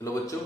Hello बच्चों,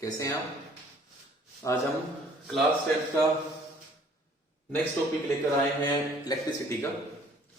कैसे हैं आप। आज हम क्लास 10 का नेक्स्ट टॉपिक लेकर आए हैं इलेक्ट्रिसिटी का।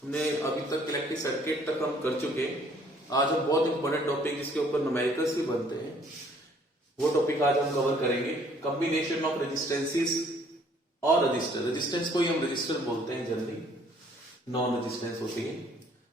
हमने अभी तक इलेक्ट्रिक सर्किट तक हम कर चुके हैं। आज हम बहुत इंपॉर्टेंट टॉपिक जिसके ऊपर न्यूमेरिकल्स भी बनते हैं वो टॉपिक आज हम कवर करेंगे। कॉम्बिनेशन ऑफ रेजिस्टेंसेस और रजिस्टर। रेजिस्टेंस को ही हम रजिस्टर बोलते हैं, जनरली नॉन रेजिस्टेंस होती है।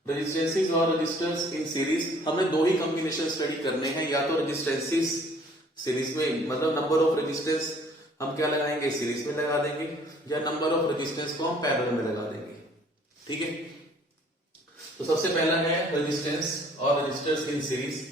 रेजिस्टेंसेस और रजिस्टर्स इन सीरीज, हमें दो ही कॉम्बिनेशन स्टडी करने हैं। या तो रेजिस्टेंसेस सीरीज में, मतलब नंबर ऑफ रेजिस्टेंस हम क्या लगाएंगे, सीरीज में लगा देंगे, या नंबर ऑफ रेजिस्टेंस को हम पैरेलल में लगा देंगे। ठीक है, तो सबसे पहला है रेजिस्टेंस और रजिस्टर्स इन सीरीज।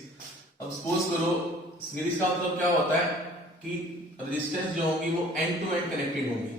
अब सपोज करो, सीरीज का मतलब क्या होता है कि रेजिस्टेंस जो होंगी वो एंड टू एंड कनेक्टेड होंगी।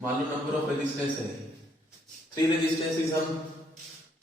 मान लो नंबर ऑफ रेजिस्टेंस है 3 रेजिस्टेंसेस हम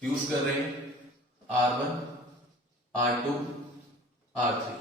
यूज कर रहे हैं, R1, R2, R3।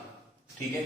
ठीक है,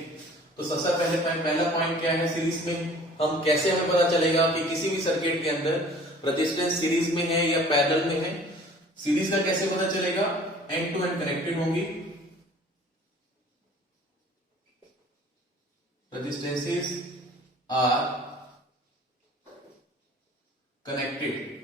तो सबसे पहला पॉइंट क्या है, सीरीज में हम कैसे हमें पता चलेगा कि किसी भी सर्किट के अंदर रेजिस्टेंस सीरीज में है या पैरेलल में है। सीरीज का कैसे पता चलेगा, एंड टू एंड कनेक्टेड होंगी। Resistances are connected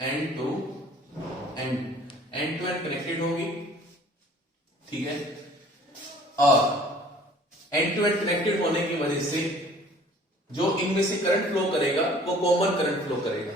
end to end connected होगी। ठीक है, और एंड टू एंड कनेक्टेड होने की वजह से जो इनमें से करंट फ्लो करेगा वो कॉमन करंट फ्लो करेगा।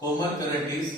Common current is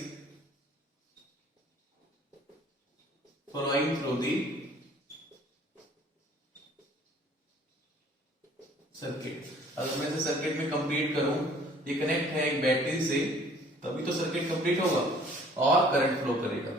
flowing through the circuit. अगर मैं इसे सर्किट में कंप्लीट करूं, ये कनेक्ट है एक बैटरी से, तभी तो सर्किट कंप्लीट होगा और करंट फ्लो करेगा।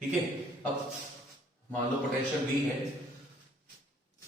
ठीक है, अब मान लो पोटेंशियल V है,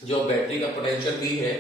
जो बैटरी का पोटेंशियल V है,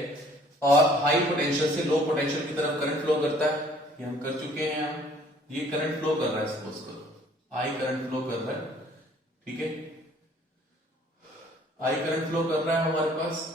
और हाई पोटेंशियल से लो पोटेंशियल की तरफ करंट फ्लो करता है। ये हम कर चुके हैं। ये करंट फ्लो कर रहा है, सपोज करो I करंट फ्लो कर रहा है। ठीक है, I करंट फ्लो कर रहा है हमारे पास,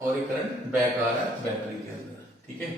और ये करंट बैक आ रहा है बैटरी के अंदर। ठीक है,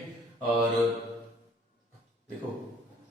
और देखो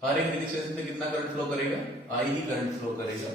हर एक रेजिस्टेंस में कितना करंट फ्लो करेगा, I ही करंट फ्लो करेगा।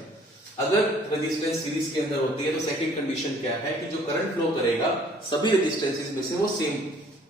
अगर रेजिस्टेंस सीरीज के अंदर होती है तो सेकंड कंडीशन क्या है कि जो करंट फ्लो करेगा सभी रेजिस्टेंसेस में से वो सेम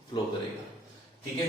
फ्लो करेगा। ठीक है,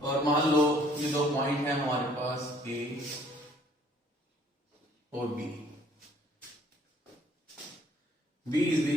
और मान लो ये दो पॉइंट है हमारे पास, A और B। B is the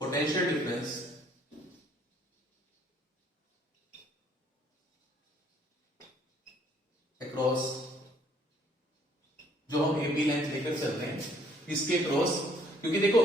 potential difference across, जो हम AB लेंथ लेकर चल रहे हैं इसके क्रॉस। क्योंकि देखो,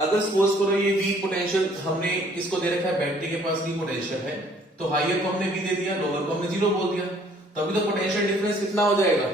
अगर सपोज करो ये V पोटेंशियल, हमने इसको दे रखा है, बैटरी के पास V पोटेंशियल है, तो हाइयर को हमने V दे दिया, लोअर को हमने 0 बोल दिया, तभी तो पोटेंशियल डिफरेंस कितना हो जाएगा,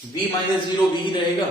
V माइनस 0 V ही रहेगा।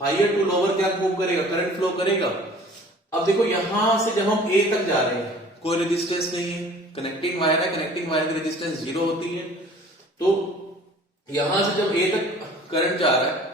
हाइयर टू लोअर क्या मूव करेगा, करंट फ्लो करेगा। अब देखो यहां से जब हम A तक जा रहे हैं, कोई रेजिस्टेंस नहीं है, कनेक्टिंग वायर है, कनेक्टिंग वायर की रेजिस्टेंस 0 होती है, तो यहां से जब A तक करंट जा रहा है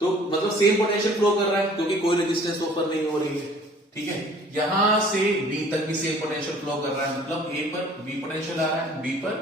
तो मतलब सेम पोटेंशियल फ्लो कर रहा है, क्योंकि कोई रेजिस्टेंस ऊपर नहीं हो रही है। ठीक है, यहां से B तक भी सेम पोटेंशियल फ्लो कर रहा है, मतलब A पर V पोटेंशियल आ रहा है, B पर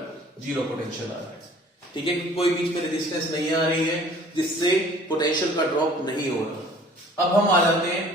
0 पोटेंशियल आ रहा है। ठीक है, कोई बीच में रेजिस्टेंस नहीं आ रही है जिससे पोटेंशियल का ड्रॉप नहीं हो रहा। अब हम आ जाते हैं,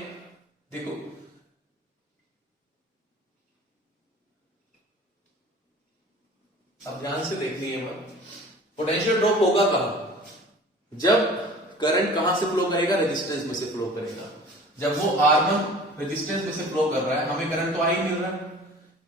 देखो अब ध्यान से देखनी है बात, पोटेंशियल ड्रॉप होगा कहां, जब करंट कहां से फ्लो करेगा, रेजिस्टेंस में से फ्लो करेगा। जब वो R1 रेजिस्टेंस में से फ्लो कर रहा है, हमें करंट तो I मिल रहा है।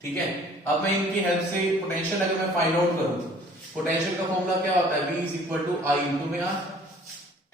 ठीक है, अब मैं इनकी हेल्प से पोटेंशियल अगर मैं फाइंड आउट करूं, पोटेंशियल का फॉर्मूला क्या होता है, V is equal to I into में R।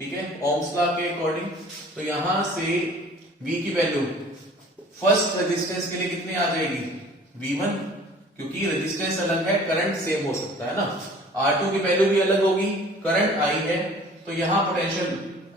ठीक है, ओम्स लॉ के अकॉर्डिंग। तो यहां से V की वैल्यू फर्स्ट रेजिस्टेंस के लिए कितनी आ जाएगी, V1, क्योंकि रेजिस्टेंस अलग है, करंट सेम हो सकता है ना। R2 की वैल्यू भी अलग होगी, करंट I है, तो यहां पोटेंशियल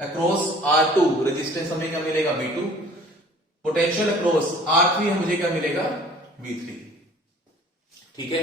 अक्रॉस R2 रेजिस्टेंस हमें क्या मिलेगा, V2। पोटेंशियल अक्रॉस R3 मुझे क्या मिलेगा, V3। ठीक है,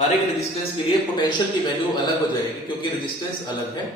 हर एक रेजिस्टेंस के लिए पोटेंशियल की वैल्यू अलग हो जाएगी, क्योंकि रेजिस्टेंस अलग है,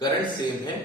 करंट सेम है,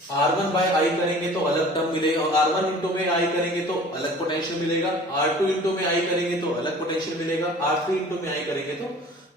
R1 बाय आई करेंगे तो अलग टर्म मिलेगा, और R1 इंटू में आई करेंगे तो अलग पोटेंशियल मिलेगा, R2 इंटू में आई करेंगे तो अलग पोटेंशियल मिलेगा, R3 इंटू में आई करेंगे तो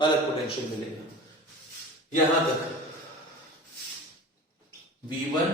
अलग पोटेंशियल मिलेगा। यहां तक V1,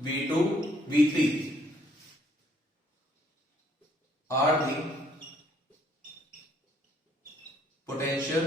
V2, V3 are the potential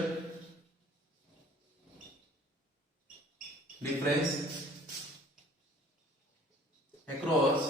difference across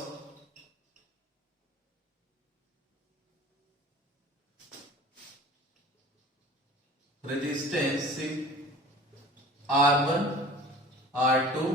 resistance R1, R2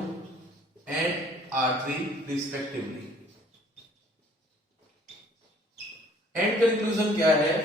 and R3 respectively। And conclusion क्या है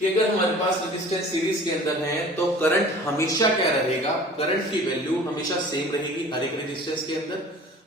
कि अगर हमारे पास रेजिस्टेंस सीरीज के अंदर है तो करंट हमेशा क्या रहेगा, करंट की वैल्यू हमेशा सेम रहेगी हर एक रेजिस्टेंस के अंदर,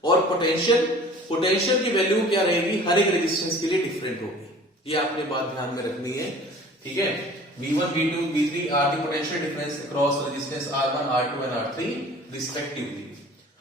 और पोटेंशियल की वैल्यू क्या रहेगी, हर एक रेजिस्टेंस के लिए डिफरेंट होगी। ये आपने बात ध्यान में रखनी है, ठीक है। V1, V2, V3 are the potential difference across resistance R1, R2 and R3 respectively.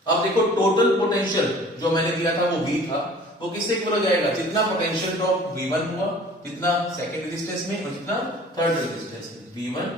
अब देखो टोटल पोटेंशियल जो मैंने दिया था वो V था, वो किससे इक्वल हो जाएगा, जितना पोटेंशियल ड्रॉप V1 हुआ, जितना सेकंड रेजिस्टेंस में और जितना थर्ड रेजिस्टेंस में, V1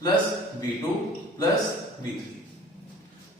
plus V2 plus V3,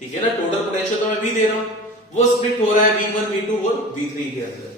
ठीक है ना। टोटल पोटेंशियल तो मैं V दे रहा हूं, वो स्प्लिट हो रहा है V1, V2 और V3 के अंदर।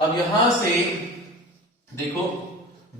अब यहां से देखो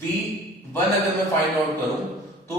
V1 अगर मैं फाइंड आउट करूं तो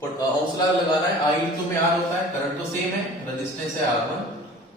ओम्स लॉ लगाना है, I इंटू में R होता है, करंट तो सेम है, रेजिस्टेंस है R1।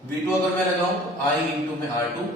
V2 अगर मैं लगाऊं तो I इंटू में R2,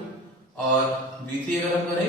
और V3 अगर हम करें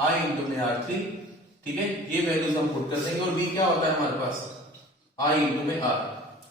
I इंटू में R3, ठीक है। ये वैल्यूज हम पुट कर देंगे, और V क्या होता है हमारे पास, I इंटू में R,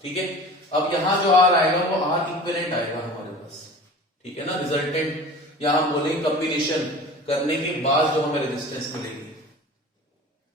ठीक है। अब यहां जो R आएगा वो R इक्विवेलेंट आएगा हमारे पास, ठीक है ना। रिजल्टेंट या हम बोलेंगे कॉम्बिनेशन करने के बाद जो हमें रेजिस्टेंस मिलेगी,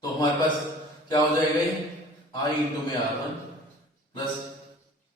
तो हमारे पास क्या हो जाएगा, ये I इंटू में R1 प्लस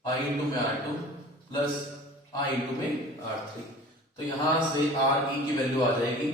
I इंटू में R2 प्लस I इंटू में R3। तो यहां से RE की वैल्यू आ जाएगी,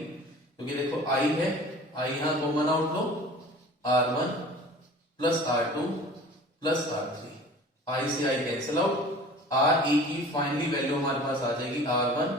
क्योंकि देखो I है, I यहां common out low, R1 plus R2 plus R3, I से I कैंसिल आउट, RE की फाइनली वैल्यू हमारे पास आ जाएगी R1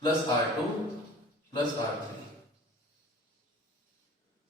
plus R2 plus R3।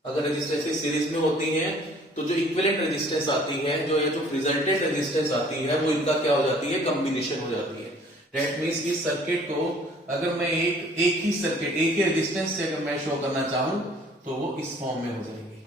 अगर रेजिस्टेंस सीरीज में होती हैं तो जो इक्विवेलेंट रेजिस्टेंस आती है, जो ये जो रिजल्टेंट रेजिस्टेंस आती है, वो इनका क्या हो जाती है, कॉम्बिनेशन हो जाती है। दैट मींस कि सर्किट को अगर मैं एक ही सर्किट, एक ही रेजिस्टेंस से अगर मैं शो करना चाहूं तो वो इस फॉर्म में हो जाएगी।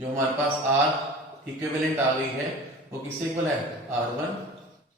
जो हमारे पास R इक्विवेलेंट आ गई है वो किससे इक्वल है, R1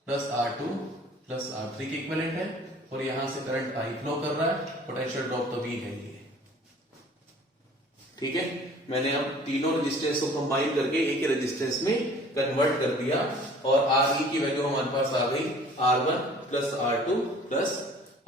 plus R2 plus R3 की इक्विवेलेंट है, और यहां से करंट I फ्लो कर रहा है, पोटेंशियल ड्रॉप तो V है ये, ठीक है। मैंने अब तीनों रेजिस्टेंस को कंबाइन करके एक ही रेजिस्टेंस में कन्वर्ट कर दिया, और RE की वैल्यू हमारे पास आ गई R1 plus R2 plus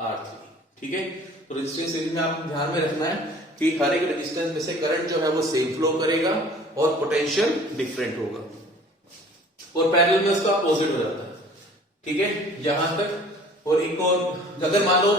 R3, ठीक है। तो रेजिस्टेंस सीरीज में आपको ध्यान में रखना है कि हर एक रेजिस्टेंस में से करंट जो है वो सेम फ्लो करेगा और पोटेंशियल डिफरेंट होगा, और पैरेलल में उसका अपोजिट हो जाता है, ठीक है, यहां तक। और एक और, अगर मान लो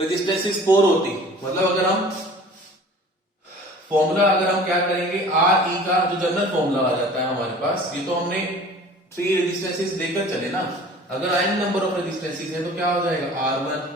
रेजिस्टेंस 4 होती, मतलब अगर हम फॉर्मूला अगर हम क्या करेंगे, RE का जो जनरल फॉर्मूला आ जाता है हमारे पास, ये तो हमने 3 रेजिस्टेंसेस देकर चले ना। अगर n नंबर ऑफ रेजिस्टेंसेस है तो क्या हो जाएगा, R1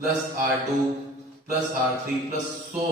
plus R2 plus R3 plus सो,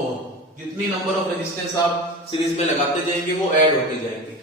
जितनी नंबर ऑफ रेजिस्टेंस आप सीरीज में लगाते जाएंगे वो ऐड होते जाएंगे,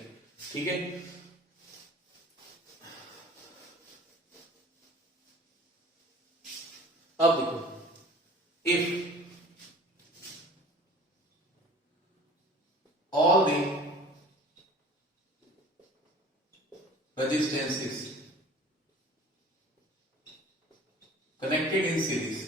ठीक है। अब देखो, if all the resistances connected in series,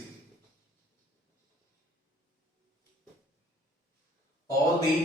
all the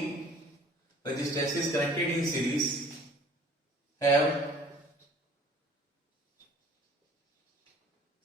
resistances connected in series have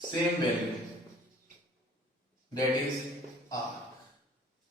same value, that is R।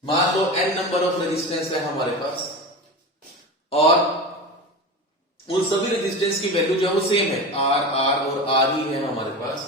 मान लो n नंबर ऑफ रेजिस्टेंस है हमारे पास, और उन सभी रेजिस्टेंस की वैल्यू जो है वो सेम है, R और RE है हमारे पास।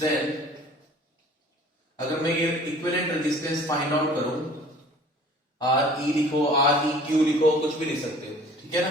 देन अगर मैं ये इक्विवेलेंट रेजिस्टेंस फाइंड आउट करूं, RE लिखो, REQ लिखो, कुछ भी लिख सकते हो, ठीक है ना,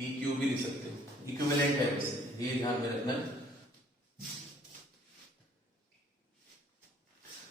EQ भी लिख सकते हो, इक्विवेलेंट है वैसे, ये ध्यान में रखना।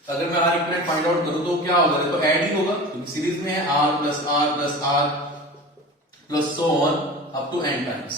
अगर मैं आर इक्विवेलेंट फाइंड आउट करूं तो क्या होगा, देखो ऐड ही होगा क्योंकि सीरीज में है R plus R plus R plus so on up to N times,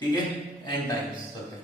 ठीक है, एन टाइम्स तक है।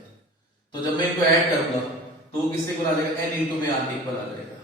तो जब मैं इनको ऐड करूंगा तो किससे इक्वल आ जाएगा, एन इंटू में आर के इक्वल आ जाएगा,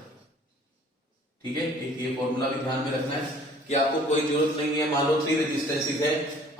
ठीक है। एक ये फॉर्मूला भी ध्यान में रखना है कि आपको कोई जरूरत नहीं है, मान लो 3 रेजिस्टेंसेस है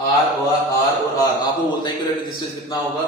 आर और आर, आपको बोलता है कि रेजिस्टेंस कितना होगा,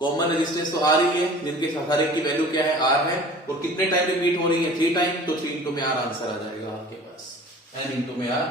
कॉमन रेजिस्टेंस तो आर ही है, जिनके हर एक की वैल्यू क्या है, आर है, और कितने टाइम रिपीट हो रही है, 3 टाइम, तो 3 इंटू में आर आंसर आ जाएगा आपके पास, एन इंटू में आर,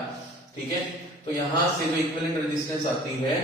ठीक है। तो यहां से जो इक्विवेलेंट रेजिस्टेंस आती है,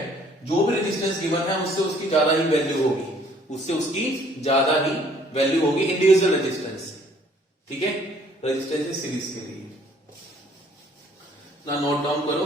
जो भी रेजिस्टेंस गिवन है उससे उसकी ज्यादा ही वैल्यू होगी, उससे उसकी ज्यादा ही वैल्यू होगी इंडिविजुअल रेजिस्टेंस, ठीक है, रेजिस्टेंस सीरीज के लिए ना, नोट डाउन करो,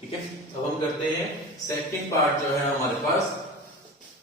ठीक है। अब हम करते हैं सेकंड पार्ट जो है हमारे पास,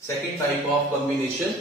second type of combination,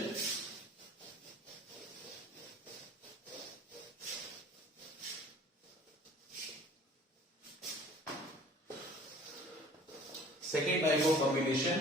second type of combination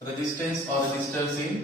resistance और resistors in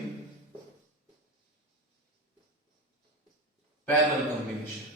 parallel combination.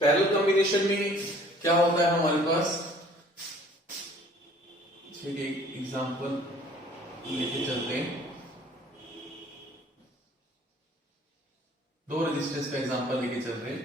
Parallel combination में क्या होता है हमारे पास, चलिए एक एग्जांपल लेके चलते हैं, 2 रेजिस्टेंस का एग्जांपल लेके चल रहे हैं,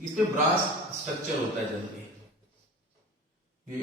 इसमें ब्रांच स्ट्रक्चर होता है जल्दी, ये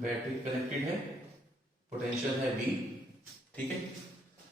बैटरी कनेक्टेड है, पोटेंशियल है V, ठीक है,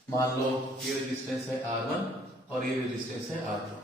मान लो ये रेजिस्टेंस है R1 और ये रेजिस्टेंस है R2,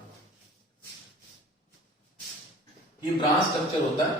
ये ब्रांच स्ट्रक्चर होता है।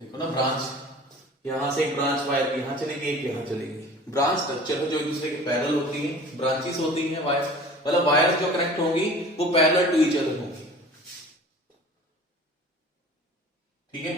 देखो ना, ब्रांच, यहां से एक ब्रांच वायर यहां चलेगी, एक यहां चलेगी, ब्रांच स्ट्रक्चर है जो एक दूसरे के पैरेलल होती है, ब्रांचेस होती हैं वायर, मतलब वायर जो कनेक्ट होंगी वो पैरेलल टू ईच अदर होंगी, ठीक है।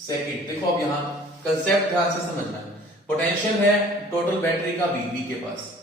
सेकंड देखो, अब यहां कंसेप्ट ध्यान से समझना है, पोटेंशियल है टोटल बैटरी का V के पास,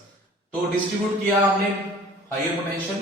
तो डिस्ट्रीब्यूट किया हमने हायर पोटेंशियल,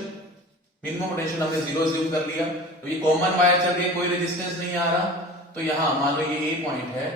मिनिमम पोटेंशियल हमने 0 ज्यूम कर लिया, तो ये कॉमन वायर चल रही है, कोई रेजिस्टेंस नहीं आ रहा, तो यहां मान लो ये A पॉइंट है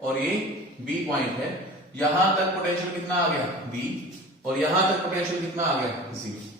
और ये B पॉइंट है, यहां तक पोटेंशियल कितना आ गया B, और यहां तक पोटेंशियल कितना आ गया 0,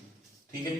ठीक है।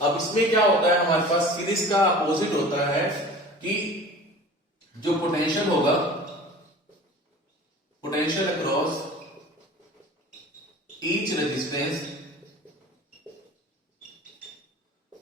अब इसमें क्या होता है हमारे पास, सीरीज का अपोजिट होता है कि जो पोटेंशियल होगा, potential across each resistance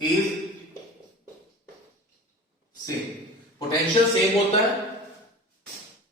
is same, potential same होता है,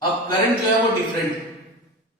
अब करंट जो है वो डिफरेंट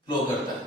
फ्लो करता है,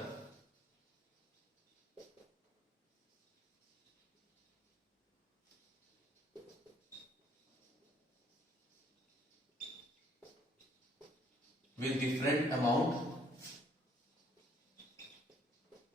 with different amount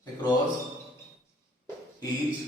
across each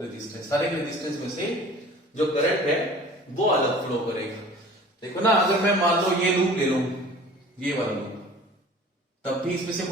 resistance, सारे रेजिस्टेंस में से जो करंट है वो अलग फ्लो करेगा। देखो ना, अगर मैं मान लो ये लूप ले लूं, ये वाला लूप, तब भी इसमें से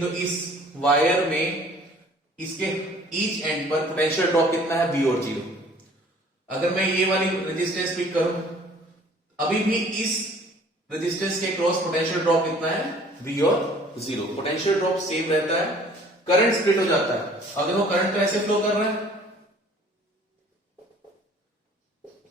तो इस वायर में इसके ईच एंड पर पोटेंशियल ड्रॉप कितना है, V और 0। अगर मैं ये वाली रेजिस्टेंस पिक करूं, अभी भी इस रेजिस्टेंस के क्रॉस पोटेंशियल ड्रॉप कितना है, V और 0, पोटेंशियल ड्रॉप सेम रहता है, करंट स्प्लिट हो जाता है, अगर वो करंट तो ऐसे फ्लो कर रहा है,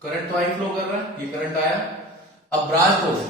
करंट तो आई फ्लो कर रहा है, ये करंट आया, अब ब्रांच हो गई,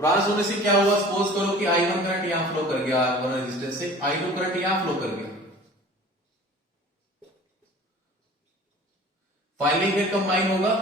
ब्रांच होने से क्या हुआ, सपोज करो कि I1 करंट यहां फ्लो कर गया R1 रेजिस्टेंस से, I2 करंट यहां फ्लो कर गया, फाइनली फिर कंबाइन होगा,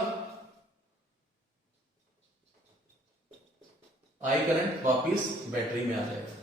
I करंट वापिस बैटरी में आ जाएगा,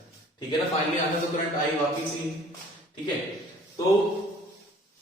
ठीक है ना, फाइनली आना तो करंट I वापिस ही, ठीक है। तो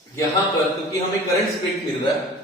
यहां पर क्योंकि हमें करंट स्प्लिट मिल रहा है,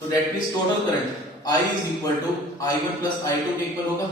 तो that means total current I is equal to I1 plus I2 के इक्वल होगा,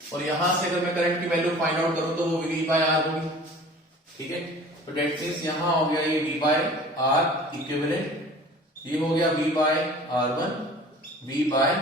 और यहां से अगर मैं करंट की वैल्यू फाइंड आउट करूं तो वो V बाय R होगी, ठीक है। तो दैट मींस यहां हो गया ये V बाय R इक्विवेलेंट, ये हो गया V bye R1 V by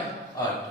R2,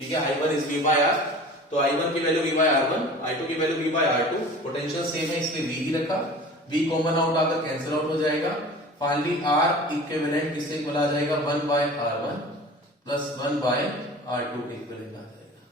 ठीक है। I1 is V bye R, तो I1 की value V bye R1, I2 की value V by R2, potential same है इसलिए V ही रखा, V कॉमन आउट आकर कैंसिल आउट हो जाएगा, फाइनली R इक्विवेलेंट किससे इक्वल आ जाएगा 1 by R1 plus 1 by R2 equivalent आ जाएगा।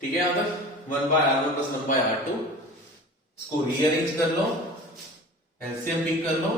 ठीक है, यहां तक 1 by R1 plus 1 by R2। इसको रीअरेंज कर लो, एलसीएम पिक कर लो,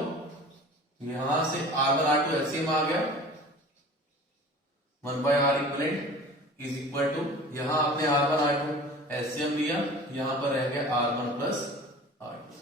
यहां से R1 R2 एलसीएम आ गया 1 by R equivalent is equal to, यहां आपने R1 R2 एलसीएम लिया, यहां पर रह गया R1 प्लस R2।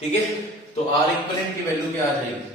ठीक है, तो R इक्विवेलेंट की वैल्यू क्या आ जाएगी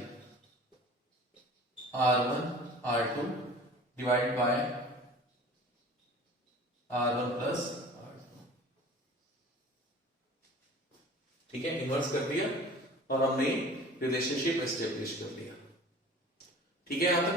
R1 R2 divide by R1 plus R2। ठीक है, इन्वर्स कर दिया और हमने रिलेशनशिप एस्टेब्लिश कर लिया। ठीक है, यहां तक।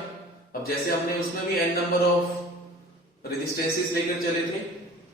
अब जैसे हमने उसमें भी n नंबर ऑफ रेजिस्टेंसेस लेकर चले थे,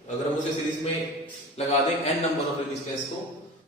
अगर हम उसे सीरीज में लगा दें n नंबर ऑफ रेजिस्टेंस को,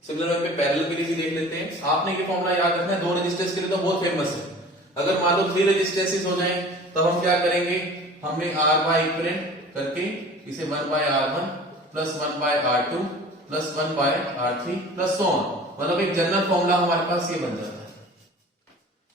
सिमिलर वे पे पैरेलल के लिए भी देख लेते हैं। आपने ये फॉर्मूला याद रखना है, दो रेजिस्टेंस के लिए तो बहुत फेमस है। अगर मान लो 3 रेजिस्टेंसेस हो जाएं, तब हम क्या करेंगे, हमने R बाय इक्विवेलेंट करके इसे 1 by R1 plus 1 by R2 plus 1 by R3 plus so on, मतलब एक जनरल फॉर्मूला हमारे पास ये बन जाता है।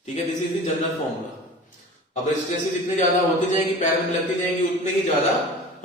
ठीक है, this is the general formula. अब रेजिस्टेंसेस जितनी ज्यादा होती जाएगी, पैरेलल में लगती जाएंगी, उतने ही ज्यादा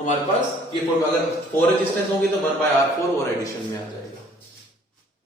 हमारे पास ये फॉर्मूला, अगर 4 रेजिस्टेंस होंगे तो 1 बाय R4 और एडिशन में आ जाएगा।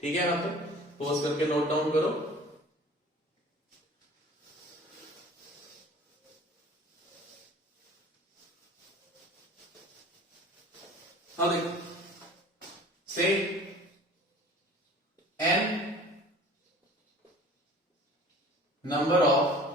ठीक है, यहां पर पॉज करके नोट डाउन करो। हाँ देखो, से n number of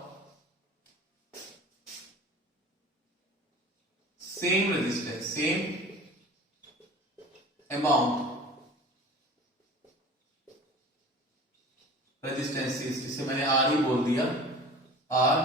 same resistance, same amount resistances, जिसे मैंने R ही बोल दिया, R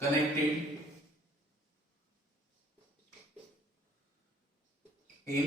कनेक्टेड इन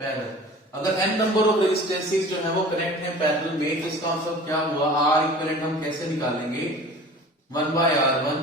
पैरेलल। अगर n नंबर ऑफ रेजिस्टेंसेस जो है वो कनेक्ट है पैरेलल में, तो इसका मतलब क्या हुआ, R इक्विवेलेंट हम कैसे निकालेंगे, 1 by R1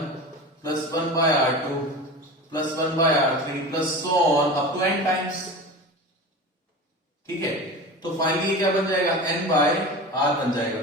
plus 1 by R2 plus 1 by R3 plus so on up to n times. ठीक है, तो फाइनली ये क्या बन जाएगा, n बाय R बन जाएगा।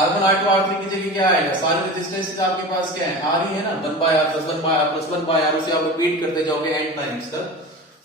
R1 R2 R3 की जगह क्या आएगा, सारे रेजिस्टेंसेस आपके पास क्या है, R ही है ना, 1 by R plus 1 by R plus 1 by R, उसे आप रिपीट करते जाओगे n टाइम्स तक,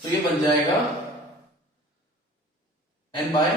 तो ये बन जाएगा n बाय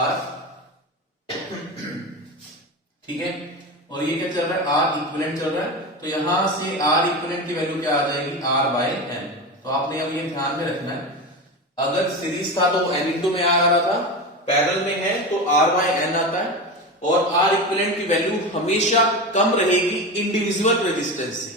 R। ठीक है, और ये क्या चल रहा है, R इक्विवेलेंट चल रहा है, तो यहां से R इक्विवेलेंट की वैल्यू क्या आ जाएगी, R बाय n। तो आपने अब ये ध्यान में रखना है, अगर सीरीज था तो n इंटू में R आ रहा था, पैरेलल में है तो R बाय n आता है, और R इक्विवेलेंट की वैल्यू हमेशा कम रहेगी इंडिविजुअल रेजिस्टेंस से।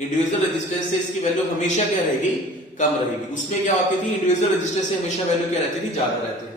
इंडिविजुअल रेजिस्टेंस से इसकी वैल्यू हमेशा क्या रहेगी, कम रहेगी। उसमें क्या होती थी, इंडिविजुअल रेजिस्टेंस से हमेशा वैल्यू क्या रहती थी, ज्यादा रहती थी।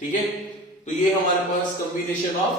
ठीक है, तो ये हमारे पास कॉम्बिनेशन ऑफ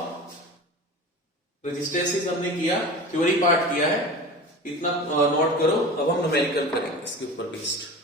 रेजिस्टेंसेस हमने किया, थ्योरी पार्ट किया है, इतना नोट करो। अब हम न्यूमेरिकल करेंगे इसके ऊपर बेस्ड।